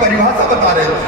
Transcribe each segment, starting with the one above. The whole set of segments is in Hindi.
परिभाषा बता रहे थे।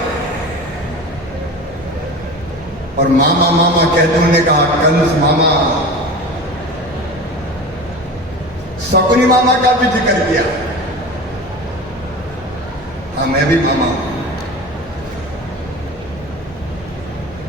और मामा मामा कहते उन्होंने कहा कंस मामा, शकुनी मामा का भी जिक्र किया। हाँ, मैं भी मामा हूं।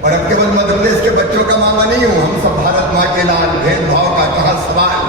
और अब केवल मध्य प्रदेश के बच्चों का मामा नहीं हूं, हम सब भारत मां के लाल, भेदभाव का कहां सवाल।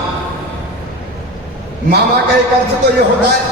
मामा का एक अर्थ तो ये होता है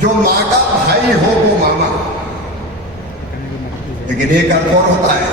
जो मां का भाई हो वो मामा, लेकिन एक अर्थ और होता है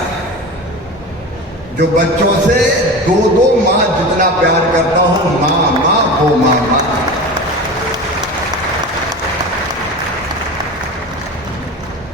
जो बच्चों से दो दो मां जितना प्यार करता हो, मामा वो मामा।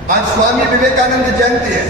आज स्वामी विवेकानंद जयंती है।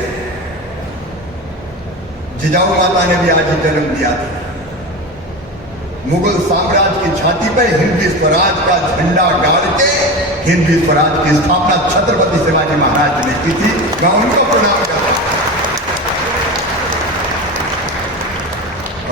जिजाऊ माता ने भी आज ही जन्म दिया था। मुगल साम्राज्य की छाती पर हिंदी स्वराज का झंडा गाड़ के हिंदी स्वराज की स्थापना छत्रपति शिवाजी महाराज ने की थी। मैं उनको प्रणाम करता हूं।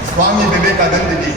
स्वामी विवेकानंद जी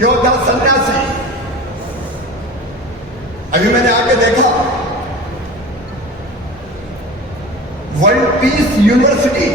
योद्धा सन्यासी। अभी मैंने आके देखा world peace university,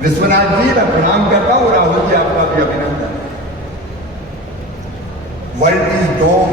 Vishwanath ji मैं प्रणाम करता हूं, राहुल जी आपका भी अभिनंदन। वर्ल्ड पीस डोम,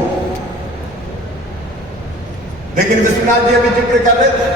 लेकिन विश्वनाथ जी अभी जिक्र कर रहे थे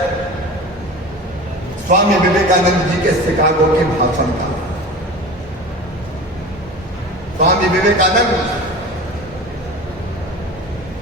स्वामी विवेकानंद जी के शिकागो के भाषण का। स्वामी विवेकानंद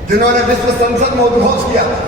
जिन्होंने विश्व संसद में उद्घोष किया था,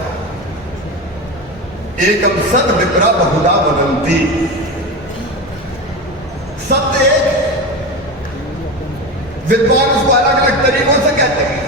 एकम सद विप्रा बहुधा वदंती, सत्य एक, विद्वान उसको अलग अलग तरीकों से कहते हैं।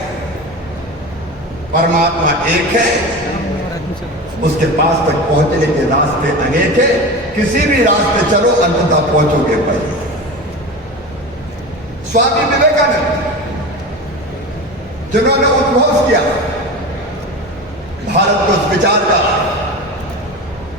परमात्मा एक है, उसके पास तक पहुंचने के रास्ते अनेक है, किसी भी रास्ते चलो अंततः पहुंचोगे भाई। स्वामी विवेकानंद जिन्होंने उद्घोष किया भारत को उस विचार का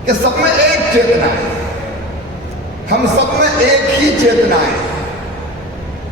कि सब में एक चेतना है, हम सब में एक ही चेतना है,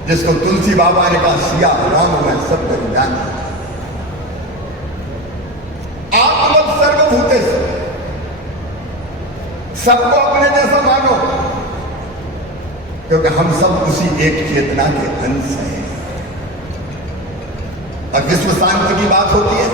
जिसको तुलसी बाबा ने कहा सिया राम में सब जान। आत्मवत सर्वभूतेषु, सबको अपने जैसा मानो, क्योंकि हम सब उसी एक चेतना के अंश हैं। अब विश्व शांति की बात होती है,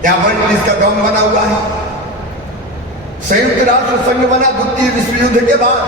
क्या वर्ल्ड पीस का डॉम बना हुआ है। संयुक्त राष्ट्र संघ बना द्वितीय विश्व युद्ध के बाद,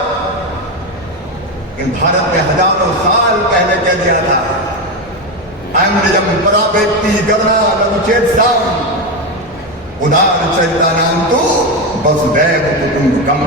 इन भारत ने हजारों साल पहले कह दिया था अम्रिजम परावेत्ति गणना लघुचेत साम उदार चरिता नाम तो वसुदैव कुटुंबकम।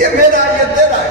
ये मेरा, ये तेरा है।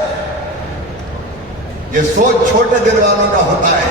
ये सोच छोटे दिल वालों का होता है,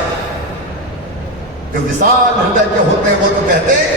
जो विशाल हृदय के होते हैं वो तो कहते हैं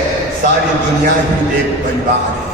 सारी दुनिया ही एक परिवार है।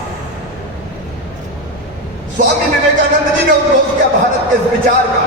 स्वामी विवेकानंद जी ने उद्घोष किया भारत के इस विचार का,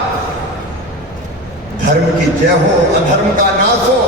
धर्म की जय हो, अधर्म का नाश हो।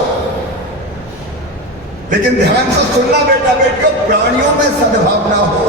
लेकिन ध्यान से सुनना बेटा बेटियों, प्राणियों में सद्भावना हो,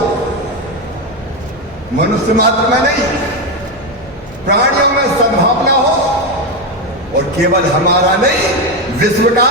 मनुष्य मात्र में नहीं, प्राणियों में सद्भावना हो, और केवल हमारा नहीं, विश्व का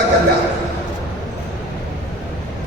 कल्याण।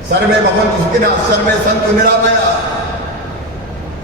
सर्वे भवन्तु सुखिनः, सर्वे सन्तु निरामया,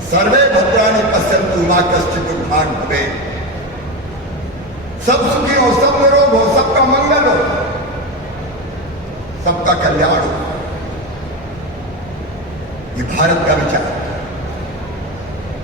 सर्वे भद्राणि पश्यन्तु मा कश्चित् दुःखभाग् भवेत्। सब सुखी हो, सब निरोग हो, सबका मंगल हो, सबका कल्याण हो। ये भारत का विचार।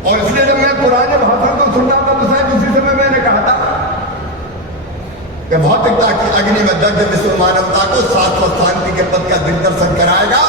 और इसलिए जब मैं पुराने भाषण को सुन रहा था तो शायद उसी समय मैंने कहा था कि भौतिकता की अग्नि में दग्ध विश्व मानवता को शाश्वत शांति के पद का दिग्दर्शन कराएगा,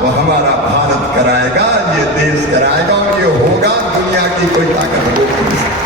वो हमारा भारत कराएगा, ये देश कराएगा, और ये होगा, दुनिया की कोई ताकत रोक नहीं सकती।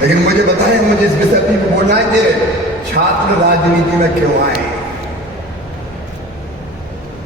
लेकिन मुझे बताएं, मुझे इस विषय पर बोलना है कि छात्र राजनीति में क्यों आए।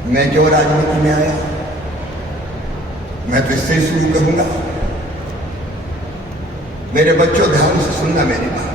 मैं क्यों राजनीति में आया, मैं तो इससे ही शुरू करूंगा। मेरे बच्चों ध्यान से सुनना मेरी बात।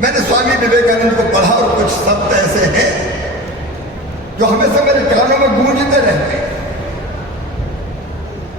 मैंने स्वामी विवेकानंद को पढ़ा और कुछ शब्द ऐसे हैं जो हमेशा मेरे कानों में गूंजते रहते हैं।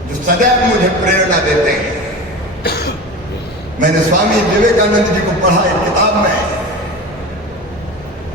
जो सदैव मुझे प्रेरणा देते हैं। मैंने स्वामी विवेकानंद जी को पढ़ा एक किताब में,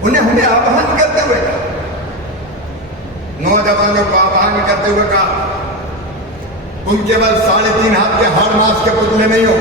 उन्हें हमें आह्वान करते हुए कहा, नौजवानों को आह्वान करते हुए कहा, तुम केवल 3.5 हाथ के हाड़ मास के पुतले नहीं हो,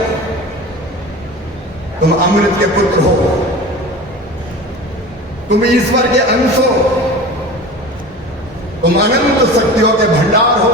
तुम अमृत के पुत्र हो, तुम ईश्वर के अंश हो, तुम अनंत शक्तियों के भंडार हो,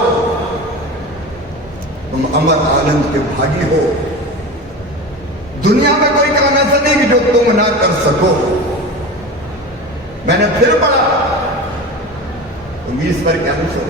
तुम अमर आनंद के भागी हो। दुनिया में कोई काम ऐसा नहीं कि जो तुम ना कर सको। मैंने फिर पढ़ा, तुम ईश्वर के अंश हो,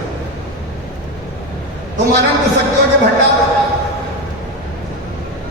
तुम अनंत शक्तियों के भंडार हो।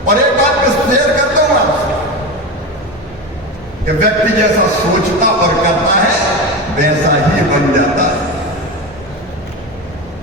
और एक बात मैं शेयर करता हूं आपसे कि व्यक्ति जैसा सोचता और करता है वैसा ही बन जाता है।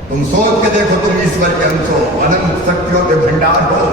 तुम सोच के देखो, तुम ईश्वर के अंश हो, अनंत शक्तियों के भंडार हो,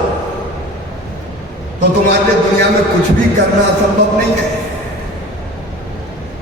तो तुम्हारे लिए दुनिया में कुछ भी करना असंभव नहीं है।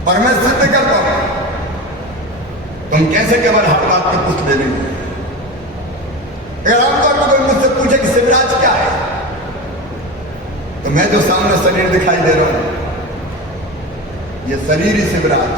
और मैं सिद्ध करता हूं, तुम कैसे केवल हर बात पे कुछ ले नहीं। अगर आमतौर पर कोई मुझसे पूछे कि शिवराज क्या है, तो मैं जो सामने शरीर दिखाई दे रहा हूं, ये शरीर ही शिवराज।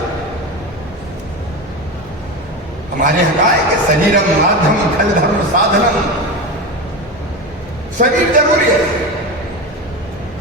हमारे यहां कहा है कि शरीरम माध्यम खल धर्म साधनम। शरीर जरूरी है,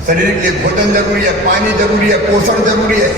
शरीर के लिए भोजन जरूरी है, पानी जरूरी है, पोषण जरूरी है,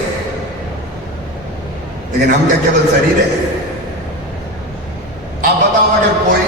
लेकिन हम क्या केवल शरीर है? आप बताओ, अगर कोई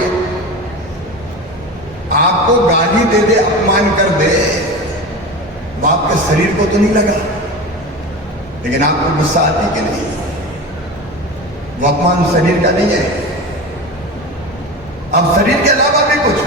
आपको गाली दे दे, अपमान कर दे, वो आपके शरीर को तो नहीं लगा, लेकिन आपको गुस्सा आती कि नहीं? वो अपमान शरीर का नहीं है। अब शरीर के अलावा भी कुछ।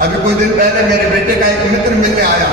अभी कुछ दिन पहले मेरे बेटे का एक मित्र मिलने आया,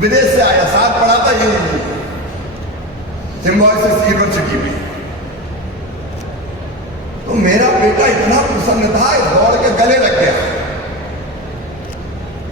विदेश से आया, साथ पढ़ा था ये सिम्बायोसिस यूनिवर्सिटी में। तो मेरा बेटा इतना प्रसन्न था, दौड़ के गले लग गया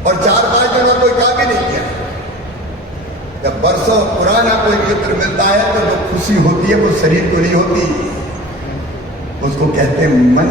और 4-5 दिन और कोई काम भी नहीं किया। जब बरसों पुराना कोई मित्र मिलता है तो जो खुशी होती है वो शरीर को नहीं होती, उसको कहते हैं मन।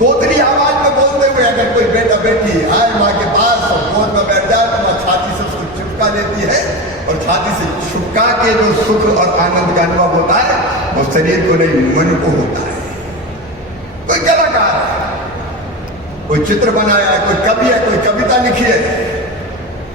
तोतली आवाज में बोलते हुए अगर कोई बेटा बेटी आए माँ के पास और गोद में बैठ जाए तो माँ छाती से उसको चिपका देती है, और छाती से चिपका के जो सुख और आनंद का अनुभव होता है वो शरीर को नहीं, मन को होता है। कोई कलाकार है, कोई चित्र बनाया है, कोई कवि है, कोई कविता लिखी है,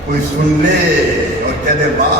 कोई सुन ले और कह दे वाह।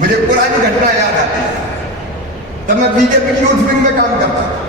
मुझे पुरानी घटना याद आती है, तब मैं बीजेपी यूथ विंग में काम करता था,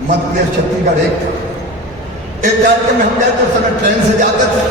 मध्य प्रदेश छत्तीसगढ़। एक कार्यक्रम में हम गए तो समय ट्रेन से जाते थे,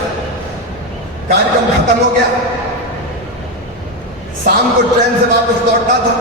कार्यक्रम खत्म हो गया, शाम को ट्रेन से वापस लौटना था,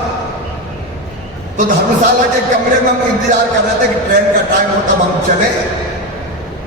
तो धर्मशाला के कमरे में हम इंतजार कर रहे थे कि ट्रेन का टाइम हो तब हम चले।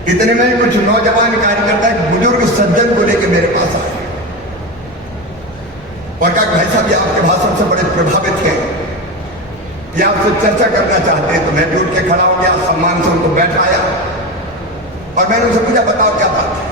इतने में कुछ नौजवान कार्यकर्ता एक बुजुर्ग सज्जन को लेकर मेरे पास आए और कहा, भाई साहब ये आपके भाषण से बड़े प्रभावित हैं, ये आपसे चर्चा करना चाहते हैं। तो मैं भी उठ के खड़ा हो गया, सम्मान से उनको बैठाया और मैंने उनसे पूछा, बताओ क्या बात है?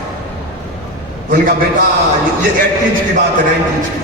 तो उनका बेटा, ये 80s की बात है, 90s की।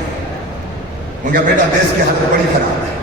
उनका बेटा देश की हालत बड़ी खराब है।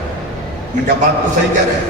उनका बात तो सही कह रहे हैं,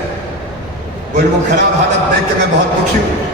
बोले वो खराब हालत देख के मैं बहुत दुखी हूँ।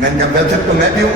मैंने कहा व्यथित तो मैं भी हूँ।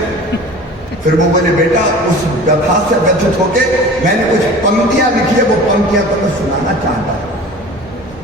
फिर वो बोले बेटा उस व्यथा से व्यथित होके मैंने कुछ पंक्तियां लिखी है, वो पंक्तियां तो मैं सुनाना चाहता हूँ।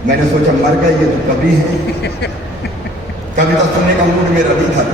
मैंने सोचा मर गए ये तो कवि है, कविता सुनने का मूड मेरा नहीं था।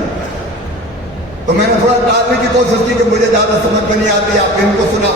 तो मैंने थोड़ा टालने की कोशिश की कि मुझे ज्यादा समझ में नहीं आती, आप इनको सुना।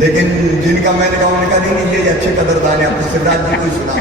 लेकिन जिनका मैंने कहा उन्होंने कहा नहीं ये अच्छे कदरदान है, आप शिवराज जी को सुना।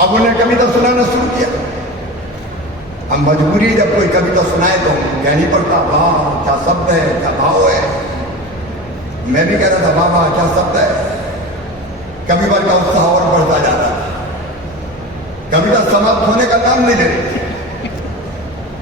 अब उन्हें कविता सुनाना शुरू किया। हम मजबूरी जब कोई कविता सुनाए तो कह नहीं पड़ता वाह क्या शब्द है, क्या भाव है। मैं भी कह रहा था वाह वाह क्या शब्द है। कभी बार का उत्साह और बढ़ता जाता, कविता समाप्त होने का नाम नहीं ले रही।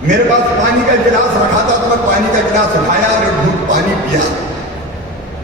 मेरे पास पानी का गिलास रखा था तो मैं पानी का गिलास उठाया और एक घूंट पानी पिया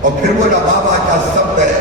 और फिर बोला वाह वाह क्या शब्द है,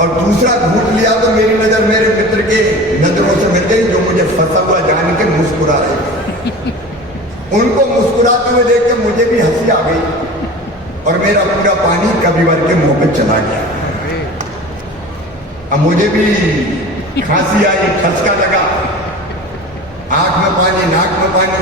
और दूसरा घूंट लिया तो मेरी नजर मेरे मित्र के नजरों से मिल गई जो मुझे फंसा हुआ जान के मुस्कुरा रहे थे। उनको मुस्कुराते हुए देख के मुझे भी हंसी आ गई और मेरा पूरा पानी कविवर के मुंह पे चला गया। अब मुझे भी खांसी आई, खसका लगा, आंख में पानी, नाक में पानी,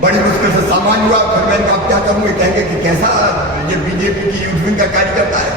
बड़ी मुश्किल से सामान हुआ। फिर मैंने कहा क्या करूँ, कहेंगे कि कैसा ये बीजेपी की यूथ विंग का कार्यकर्ता है।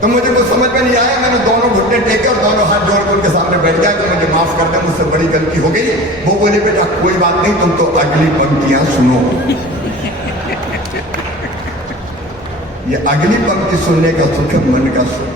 तो मुझे कुछ समझ में नहीं आया। मैंने दोनों घुटने टेके और दोनों हाथ जोड़ कर उनके सामने बैठ गया कि मुझे माफ कर दे, मुझसे बड़ी गलती हो गई। वो बोले बेटा कोई बात नहीं, तुम तो अगली पंक्तियां सुनो। ये अगली पंक्ति सुनने का सुख है मन का सुख।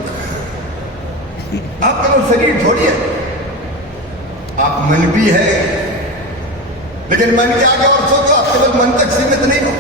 आपका तो शरीर थोड़ी है, आप मन भी है, लेकिन मन के आगे और सोचो, आप केवल मन तक सीमित नहीं हो,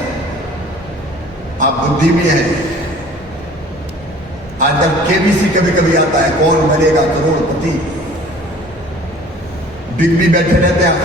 आप बुद्धि भी है। आजकल केबीसी कभी कभी आता है, कौन बनेगा करोड़पति, बिग बी बैठे रहते हैं,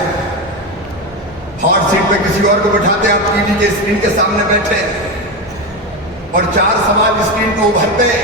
हॉट सीट पे किसी और को बैठाते हैं, आप टीवी के स्क्रीन के सामने बैठे और 4 सवाल स्क्रीन को उभरते हैं,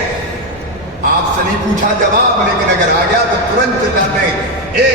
आपसे नहीं पूछा जवाब, लेकिन अगर आ गया तो तुरंत चिल्लाते हैं ए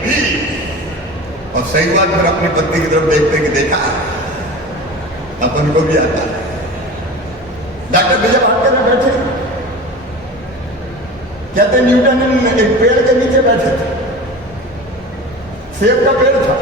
बी। और सही बात फिर अपनी पत्नी की तरफ देखते कि देखा अपन को भी आता है। डॉक्टर विजय भास्कर में बैठे, कहते न्यूटन एक पेड़ के नीचे बैठे थे, सेब का पेड़ था,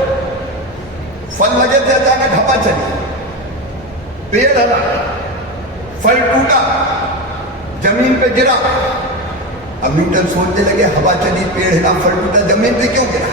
फल लगे थे, अचानक हवा चली, पेड़ हला, फल टूटा, जमीन पे गिरा। अब न्यूटन सोचने लगे हवा चली, पेड़ हिला, फल टूटा, जमीन पे क्यों गिरा,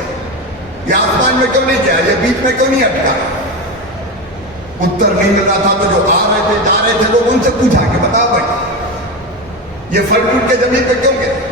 ये आसमान में क्यों नहीं गया, ये बीच में क्यों नहीं अटका। उत्तर नहीं मिल रहा था, तो जो आ रहे थे जा रहे थे लोग उनसे पूछा कि बताओ भाई ये फल टूट के जमीन पे क्यों गिरा।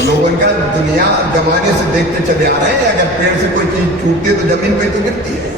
लोगों का दुनिया जमाने से देखते चले आ रहे हैं, अगर पेड़ से कोई चीज टूटती है तो जमीन पे तो गिरती है।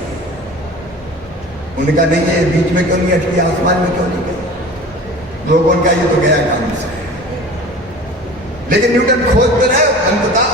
उनका नहीं है बीच में क्यों नहीं अटकी, आसमान में क्यों नहीं गई। लोगों का ये तो गया काम से, लेकिन न्यूटन खोजते रहे, अंततः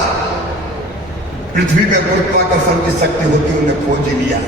पृथ्वी में गुरुत्वाकर्षण की शक्ति होती है, उन्हें खोज ही लिया।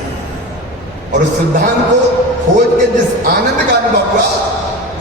और उस सिद्धांत को खोज के जिस आनंद का अनुभव हुआ,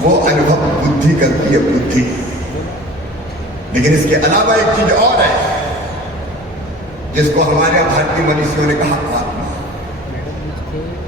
वो अनुभव बुद्धि करती है, बुद्धि। लेकिन इसके अलावा एक चीज और है जिसको हमारे भारतीय मनीषियों ने कहा आत्मा।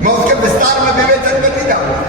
मैं उसके विस्तार में विवेचन में नहीं जाऊंगा,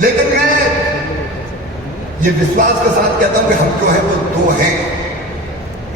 लेकिन मैं ये विश्वास के साथ कहता हूं कि हम जो है वो 2 हैं,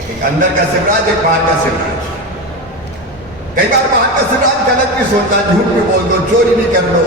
एक अंदर का शिवराज, एक बाहर का शिवराज। कई बार बाहर का शिवराज गलत भी सोचता है, झूठ भी बोल दो, चोरी भी कर लो,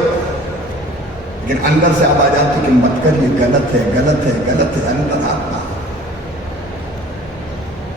लेकिन अंदर से आवाज आती कि मत कर, ये गलत है, गलत है, गलत है, अंतरात्मा।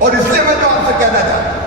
और इसलिए मैं जो आपसे कहना चाहता हूं,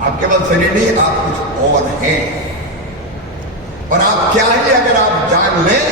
आप केवल शरीर नहीं, आप कुछ और हैं। और आप क्या है अगर आप जान लें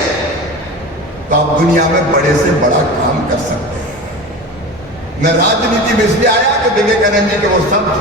तो आप दुनिया में बड़े से बड़ा काम कर सकते हैं। मैं राजनीति में इसलिए आया कि विवेकानंद जी के वो शब्द,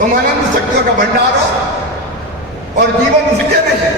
तुम अनंत शक्तियों का भंडार हो और जीवन इसके नहीं है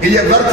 कि ये व्यर्थ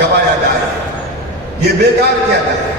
गवाया जाए, ये बेकार किया जाए।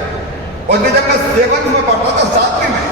और जब मैं 7th में पढ़ता था, 7वीं में,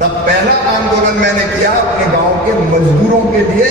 तब पहला आंदोलन मैंने किया अपने गांव के मजदूरों के लिए।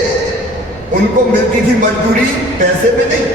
उनको मिलती थी मजदूरी पैसे में नहीं,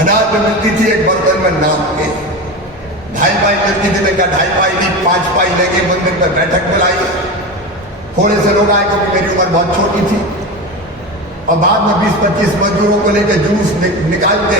अनाज में मिलती थी, एक बर्तन में नाप के 2.5 पाई मिलती थी। मैं 2.5 पाई नहीं 5 पाई लेके मंदिर पर बैठक बुलाई। थोड़े से लोग आए क्योंकि मेरी उम्र बहुत छोटी थी, और बाद में 20-25 मजदूरों को लेकर जुलूस निकालते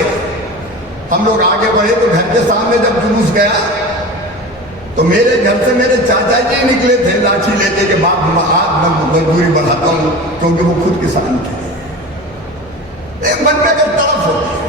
हम लोग आगे बढ़े। तो घर के सामने जब जुलूस गया तो मेरे घर से मेरे चाचा जी निकले थे लाठी लेके के बाप आज मजदूरी बढ़ाता हूं, क्योंकि वो खुद किसान थे। मन में अगर तड़प होती है,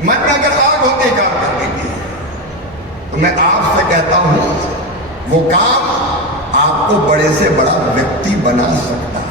मन में अगर आग होती है काम करने की, तो मैं आपसे कहता हूं वो काम आपको बड़े से बड़ा व्यक्ति बना सकता है।